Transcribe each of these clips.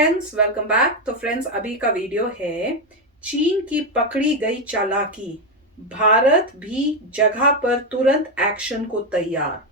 Friends, welcome back. तो friends, अभी का वीडियो है चीन की पकड़ी गई चालाकी, भारत भी जगह पर तुरंत एक्शन को तैयार।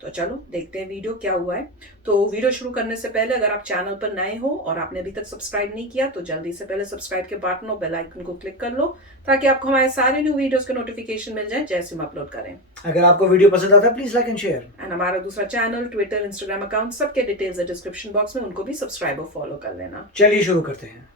तो चलो देखते हैं वीडियो क्या हुआ है। तो वीडियो शुरू करने से पहले अगर आप चैनल पर नए हो और आपने अभी तक सब्सक्राइब नहीं किया तो जल्दी से पहले सब्सक्राइब के बटन और बेल आइकन को क्लिक कर लो ताकि आपको हमारे सारे न्यू वीडियोस के नोटिफिकेशन मिल जाए जैसे हम अपलोड करें। अगर आपको वीडियो पसंद आता है please like and share. And हमारा दूसरा चैनल, ट्विटर, इंस्टाग्राम अकाउंट सबके डिटेल्स है डिस्क्रिप्शन बॉक्स में, उनको भी सब्सक्राइब और फॉलो कर लेना। चलिए शुरू करते हैं।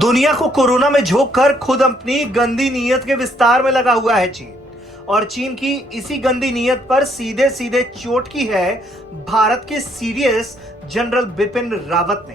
दुनिया को कोरोना में झोंक कर खुद अपनी गंदी नीयत के विस्तार में लगा हुआ है चीन, और चीन की इसी गंदी नीयत पर सीधे सीधे चोट की है भारत के सीडीएस जनरल बिपिन रावत ने।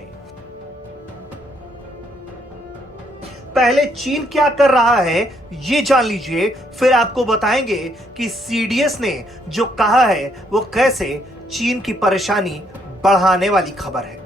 पहले चीन क्या कर रहा है ये जान लीजिए, फिर आपको बताएंगे कि सीडीएस ने जो कहा है वो कैसे चीन की परेशानी बढ़ाने वाली खबर है।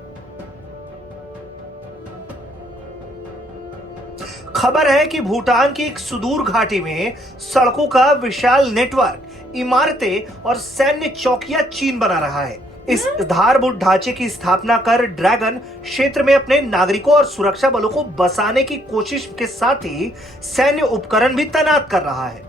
खबर है कि भूटान की एक सुदूर घाटी में सड़कों का विशाल नेटवर्क, इमारतें और सैन्य चौकियां चीन बना रहा है। इस आधारभूत ढांचे की स्थापना कर ड्रैगन क्षेत्र में अपने नागरिकों और सुरक्षा बलों को बसाने की कोशिश के साथ ही सैन्य उपकरण भी तैनात कर रहा है।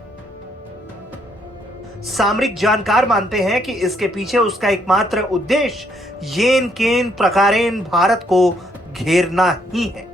सामरिक जानकार मानते हैं कि इसके पीछे उसका एकमात्र उद्देश्य येन केन प्रकारेण भारत को घेरना ही है।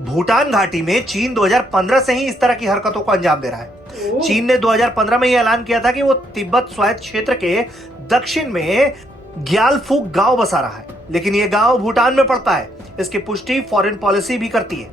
भूटान घाटी में चीन 2015 से ही इस तरह की हरकतों को अंजाम दे रहा है। चीन ने 2015 में यह ऐलान किया था कि वो तिब्बत स्वायत्त क्षेत्र के दक्षिण में ग्यालफुक गांव बसा रहा है, लेकिन यह गांव भूटान में पड़ता है। इसकी पुष्टि फॉरेन पॉलिसी भी करती है।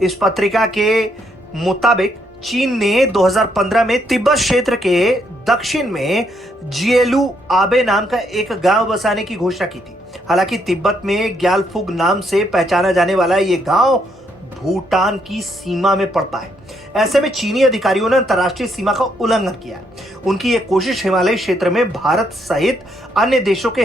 इस पत्रिका के मुताबिक चीन ने 2015 में तिब्बत क्षेत्र के दक्षिण में जिएलू आबे नाम का एक गांव बसाने की घोषणा की थी। हालांकि तिब्बत में ग्यालफुक नाम से पहचाना जाने वाला यह गांव भूटान की सीमा में पड़ता है। ऐसे में चीनी अधिकारियों ने अंतर्राष्ट्रीय सीमा का उल्लंघन किया। उनकी यह कोशिश हिमालय क्षेत्र में भारत सहित अन्य देशों के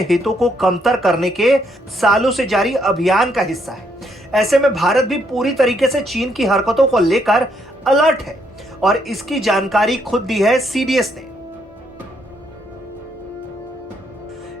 हितों को कमतर करने के सालों से जारी अभियान का हिस्सा है। ऐसे में भारत भी पूरी तरीके से चीन की हरकतों को लेकर अलर्ट है और इसकी जानकारी खुद दी है सीडीएस ने।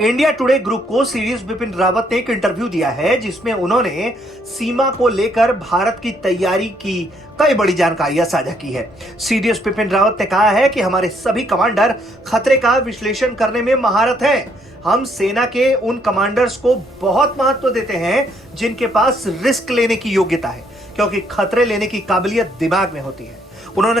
इंडिया टुडे ग्रुप को सीडीएस बिपिन रावत ने एक इंटरव्यू दिया है जिसमें उन्होंने सीमा को लेकर भारत की तैयारी की कई बड़ी जानकारियां साझा की है। सीडीएस बिपिन रावत ने कहा है कि हमारे सभी कमांडर खतरे का विश्लेषण करने में महारत हैं। हम सेना के उन कमांडर्स को बहुत महत्व देते हैं जिनके पास रिस्क लेने की योग्यता है, क्योंकि खतरे लेने की काबिलियत दिमाग में होती है। उन्होंने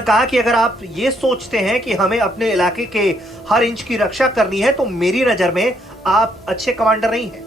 कहा कि अगर आप ये सोचते हैं कि हमें अपने इलाके के हर इंच की रक्षा करनी है तो मेरी नजर में आप अच्छे कमांडर नहीं हैं।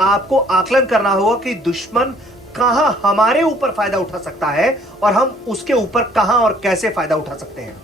आपको आकलन करना होगा कि दुश्मन कहां हमारे ऊपर फायदा उठा सकता है और हम उसके ऊपर कहां और कैसे फायदा उठा सकते हैं।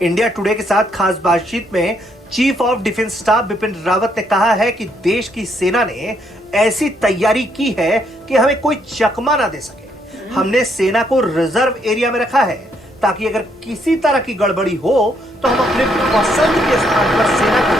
इंडिया टुडे के साथ खास बातचीत में chief of defence staff Bipin Rawat ने कहा है कि देश की सेना ने ऐसी तैयारी की है कि हमें कोई चकमा ना दे सके। हमने सेना को रिजर्व एरिया में रखा है ताकि अगर किसी तरह की गड़बड़ी हो तो हम अपने पसंद के स्थान पर सेना को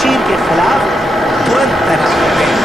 चीन के खिलाफ तुरंत तैनात करेंगे।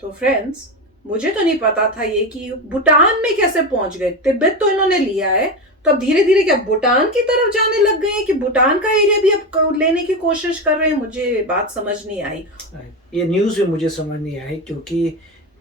तो फ्रेंड्स, मुझे तो नहीं पता था ये कि भूटान में कैसे पहुंच गए। तिब्बत तो इन्होंने लिया है, तो अब धीरे धीरे क्या भूटान की तरफ जाने लग गए हैं कि भूटान का एरिया भी अब लेने की कोशिश कर रहे हैं। मुझे बात समझ नहीं आई। ये न्यूज़ भी मुझे समझ नहीं आई, क्योंकि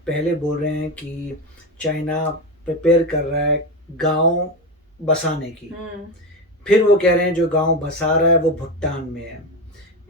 पहले बोल रहे हैं कि चाइना प्रिपेयर कर रहा है गांव बसाने की, फिर वो कह रहे हैं जो गांव बसा रहा है वो भूटान में है,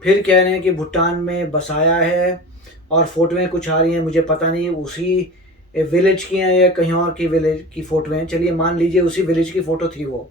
फिर कह रहे हैं कि भूटान में बसाया है और फोटोएं कुछ आ रही हैं, मुझे पता नहीं उसी विलेज की हैं या कहीं और की विलेज की फोटोएं, चलिए मान लीजिए उसी विलेज की फ़ोटो थी वो।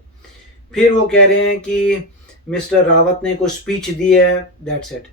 फिर वो कह रहे हैं कि मिस्टर रावत ने कुछ स्पीच दी है, दैट्स इट।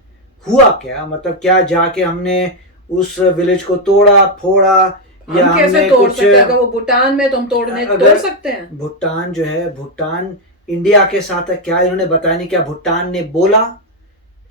हुआ क्या? मतलब क्या जाके हमने उस विलेज को तोड़ा फोड़ा या हम कैसे तोड़ सकते हैं? अगर वो भूटान में तो हम तोड़ सकते हैं। भूटान जो है, भूटान इंडिया के साथ है, क्या इन्होंने बताया नहीं? क्या भूटान ने बोला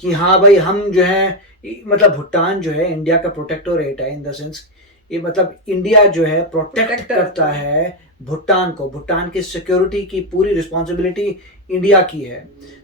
कि हाँ भाई हम जो है, मतलब भूटान जो है इंडिया का प्रोटेक्टोरेट है, इन द सेंस ये मतलब इंडिया जो है प्रोटेक्ट करता है भूटान को। भूटान की सिक्योरिटी की पूरी रिस्पॉन्सिबिलिटी इंडिया की है।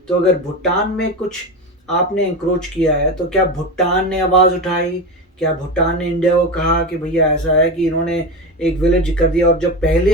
तो अगर भूटान में कुछ आपने इंक्रोच किया है तो क्या भूटान ने आवाज़ उठाई? क्या भूटान ने इंडिया को कहा कि भैया ऐसा है कि इन्होंने एक विलेज कर दिया, और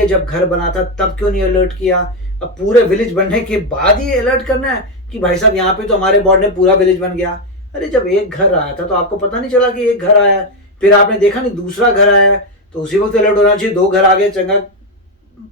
जब घर बना था तब क्यों नहीं अलर्ट किया? अब पूरे विलेज बनने के बाद ही अलर्ट करना है कि भाई साहब यहाँ पे तो हमारे बॉर्ड में पूरा विलेज बन गया, अरे जब एक घर आया था तो आपको पता नहीं चला कि एक घर आया है, फिर आपने देखा नहीं दूसरा घर आया है, तो उसी वक्त अलर्ट होना चाहिए, 2 घर आ गए चंगा।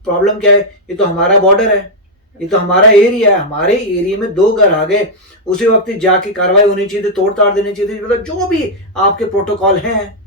प्रॉब्लम क्या है, ये तो हमारा बॉर्डर है, ये तो हमारा एरिया है, हमारे एरिया में 2 घर आ गए, उसी वक्त जाके कार्रवाई होनी चाहिए थी, तोड़ ताड़ देनी चाहिए थी, मतलब जो भी आपके प्रोटोकॉल हैं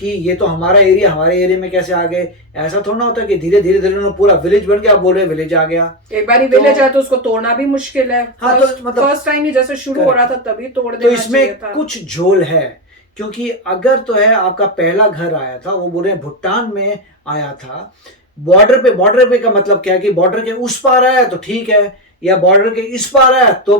कि ये तो हमारा एरिया, हमारे एरिया में कैसे आ गए। ऐसा थोड़ा ना होता कि धीरे धीरे धीरे पूरा विलेज बन गया, आप बोल रहे विलेज आ गया। एक बार विलेज आया तो उसको तोड़ना भी मुश्किल है। हाँ, तो मतलब फर्स्ट टाइम ही जैसे शुरू हो रहा था तभी तोड़ देना तो इसमें चाहिए था। कुछ झोल है, क्योंकि अगर तो है आपका पहला घर आया था, वो बोल रहे हैं भूटान में आया था, बॉर्डर पे का मतलब क्या है कि बॉर्डर के उस पार आया तो ठीक है, या बॉर्डर के इस पार आया तो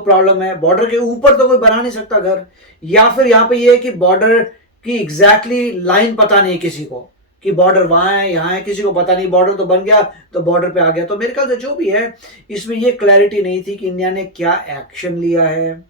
प्रॉब्लम है। बॉर्डर के ऊपर तो कोई बना नहीं सकता घर, या फिर यहाँ पे ये है कि बॉर्डर की एग्जैक्टली लाइन पता नहीं है किसी को कि बॉर्डर वहां है यहाँ है, किसी को पता नहीं, बॉर्डर तो बन गया तो बॉर्डर पे आ गया। तो मेरे ख्याल से जो भी है इसमें ये क्लैरिटी नहीं थी कि इंडिया ने क्या एक्शन लिया है।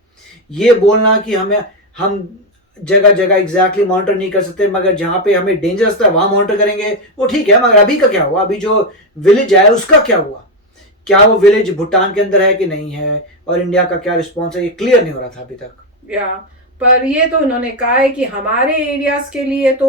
ये बोलना कि हम जगह जगह एग्जैक्टली मॉनिटर नहीं कर सकते, मगर जहां पे हमें डेंजरस था वहां मॉनिटर करेंगे, वो ठीक है, मगर अभी का क्या हुआ, अभी जो विलेज आया उसका क्या हुआ, क्या वो विलेज भूटान के अंदर है कि नहीं है, और इंडिया का क्या रिस्पॉन्स है, ये क्लियर नहीं हो रहा था अभी तक। पर ये तो उन्होंने कहा है कि हमारे एरियाज के लिए तो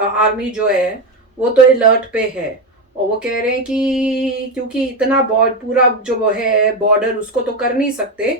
आर्मी जो है वो तो अलर्ट पे है, और वो कह रहे हैं कि क्योंकि इतना पूरा जो वो है बॉर्डर उसको तो कर नहीं सकते,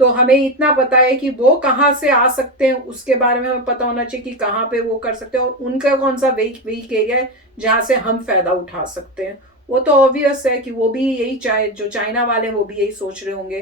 तो हमें इतना पता है कि वो कहाँ से आ सकते हैं, उसके बारे में हमें पता होना चाहिए कि कहाँ पे वो कर सकते हैं, और उनका कौन सा वीक एरिया है जहाँ से हम फायदा उठा सकते हैं। वो तो ऑब्वियस है कि वो भी यही जो चाइना वाले वो भी यही सोच रहे होंगे।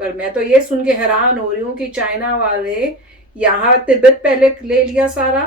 पर मैं तो ये सुन के हैरान हो रही हूँ कि चाइना वाले यहाँ तिब्बत पहले ले लिया सारा,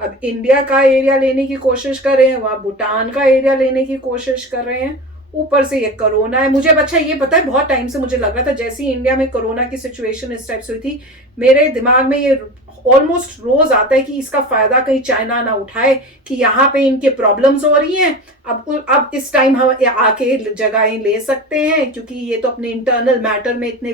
अब इंडिया का एरिया लेने की कोशिश कर रहे हैं, वहां भूटान का एरिया लेने की कोशिश कर रहे हैं, ऊपर से ये कोरोना है। मुझे अच्छा ये पता है, बहुत टाइम से मुझे लग रहा था जैसे ही इंडिया में कोरोना की सिचुएशन इस टाइप से हुई थी, मेरे दिमाग में ये ऑलमोस्ट रोज आता है कि इसका फायदा कहीं चाइना ना उठाए कि यहाँ पे इनके प्रॉब्लम्स हो रही हैं, अब इस टाइम हम आके जगहें ले सकते हैं, क्योंकि ये तो अपने इंटरनल मैटर में इतने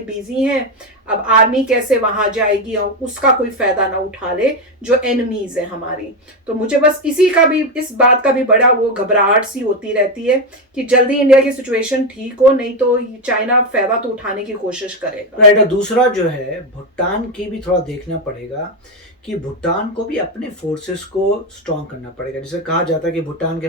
बिजी हैं। अब आर्मी कैसे वहां जाएगी और उसका कोई फायदा ना उठा ले जो एनिमीज है हमारी। तो मुझे बस इस बात का भी बड़ा वो घबराहट सी होती रहती है कि जल्दी इंडिया की सिचुएशन ठीक हो, नहीं तो चाइना फायदा तो उठाने की कोशिश करेगा। राइट। दूसरा जो है भूटान की भी थोड़ा देखना पड़ेगा कि भूटान को भी अपने फोर्सेस को स्ट्रॉन्ग करना पड़ेगा। जैसे कहा जाता है कि भूटान के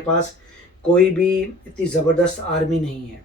पास कोई भी इतनी जबरदस्त आर्मी नहीं है।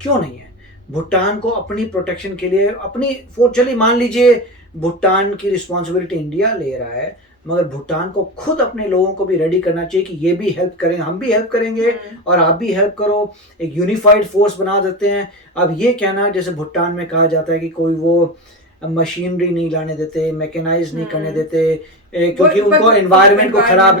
क्यों नहीं है? भूटान को अपनी प्रोटेक्शन के लिए अपनी फोर्स, चलिए मान लीजिए भूटान की रिस्पॉन्सिबिलिटी इंडिया ले रहा है, मगर भूटान को खुद अपने लोगों को भी रेडी करना चाहिए कि ये भी हेल्प करें, हम भी हेल्प करेंगे और आप भी हेल्प करो, एक यूनिफाइड फोर्स बना देते हैं। अब ये कहना, जैसे भूटान में कहा जाता है कि कोई वो मशीनरी नहीं लाने देते, मैकेनाइज नहीं करने देते, क्योंकि उनको एनवायरनमेंट को खराब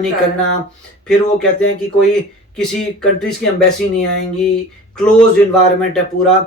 नहीं करना। फिर वो कहते हैं कि कोई किसी कंट्रीज की एम्बेसी नहीं आएंगी, क्लोज्ड एनवायरनमेंट है पूरा।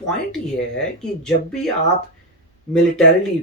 पॉइंट ये है कि जब भी आप मिलिटरीली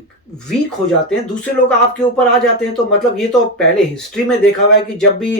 वीक हो जाते हैं, दूसरे लोग आपके ऊपर आ जाते हैं, तो मतलब ये तो पहले हिस्ट्री में देखा हुआ है कि जब भी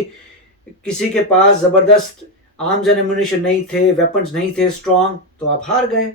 किसी के पास जबरदस्त आर्म्स एंड एम्युनिशन नहीं थे, वेपन्स नहीं थे स्ट्रॉन्ग, तो आप हार गए।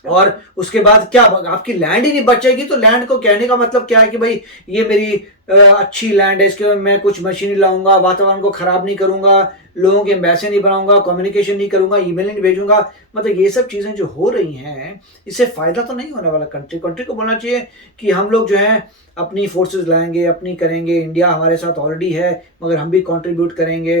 और उसके बाद क्या, आपकी लैंड ही नहीं बचेगी। तो लैंड को कहने का मतलब क्या है कि भाई ये मेरी अच्छी लैंड है, इसके मैं कुछ मशीनरी लाऊंगा, वातावरण को खराब नहीं करूंगा, लोगों के एम्बेसी नहीं बनाऊंगा, कम्युनिकेशन नहीं करूंगा, ईमेल नहीं भेजूंगा। मतलब ये सब चीजें जो हो रही हैं, इससे फायदा तो नहीं होने वाला कंट्री को बोलना चाहिए कि हम लोग जो है अपनी फोर्सेस लाएंगे, अपनी करेंगे, इंडिया हमारे साथ ऑलरेडी है मगर हम भी कंट्रीब्यूट करेंगे,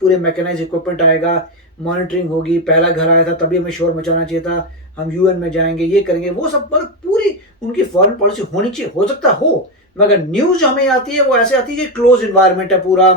पूरे मैकेनाइज इक्विपमेंट आएगा, मॉनिटरिंग होगी, पहला घर आया था तभी हमें शोर मचाना चाहिए था, हम यूएन में जाएंगे, ये करेंगे, वो सब मतलब पूरी उनकी फॉरेन पॉलिसी होनी चाहिए। हो सकता हो, मगर न्यूज जो हमें आती है वो ऐसे आती है कि क्लोज एनवायरनमेंट है पूरा,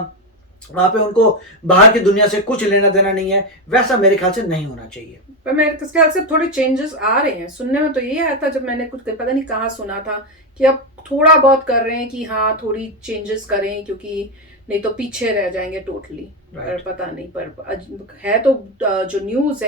वहां पे उनको बाहर की दुनिया से कुछ लेना देना नहीं है। वैसा मेरे ख्याल से नहीं होना चाहिए। पर मेरे ख्याल से थोड़े चेंजेस आ रहे हैं। सुनने में तो ये आया था, जब मैंने कुछ पता नहीं कहाँ सुना था, कि अब थोड़ा बहुत कर रहे हैं कि हाँ थोड़ी चेंजेस करें, क्योंकि नहीं तो पीछे रह जाएंगे टोटली। पर पता नहीं, पर है तो जो न्यूज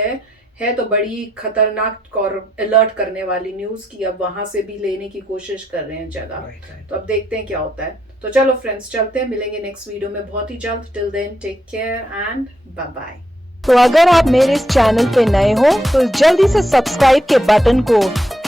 है तो बड़ी खतरनाक और अलर्ट करने वाली न्यूज की अब वहां से भी लेने की कोशिश कर रहे हैं जगह। तो अब देखते हैं क्या होता है। तो चलो फ्रेंड्स, चलते हैं, मिलेंगे नेक्स्ट वीडियो में बहुत ही जल्द। Till then take care and bye bye. तो अगर आप मेरे इस चैनल पे नए हो तो जल्दी से सब्सक्राइब के बटन को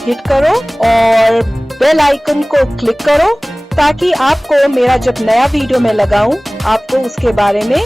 हिट करो और बेल आइकन को क्लिक करो, ताकि आपको मेरा जब नया वीडियो मैं लगाऊं आपको उसके बारे में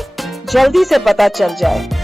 जल्दी से पता चल जाए।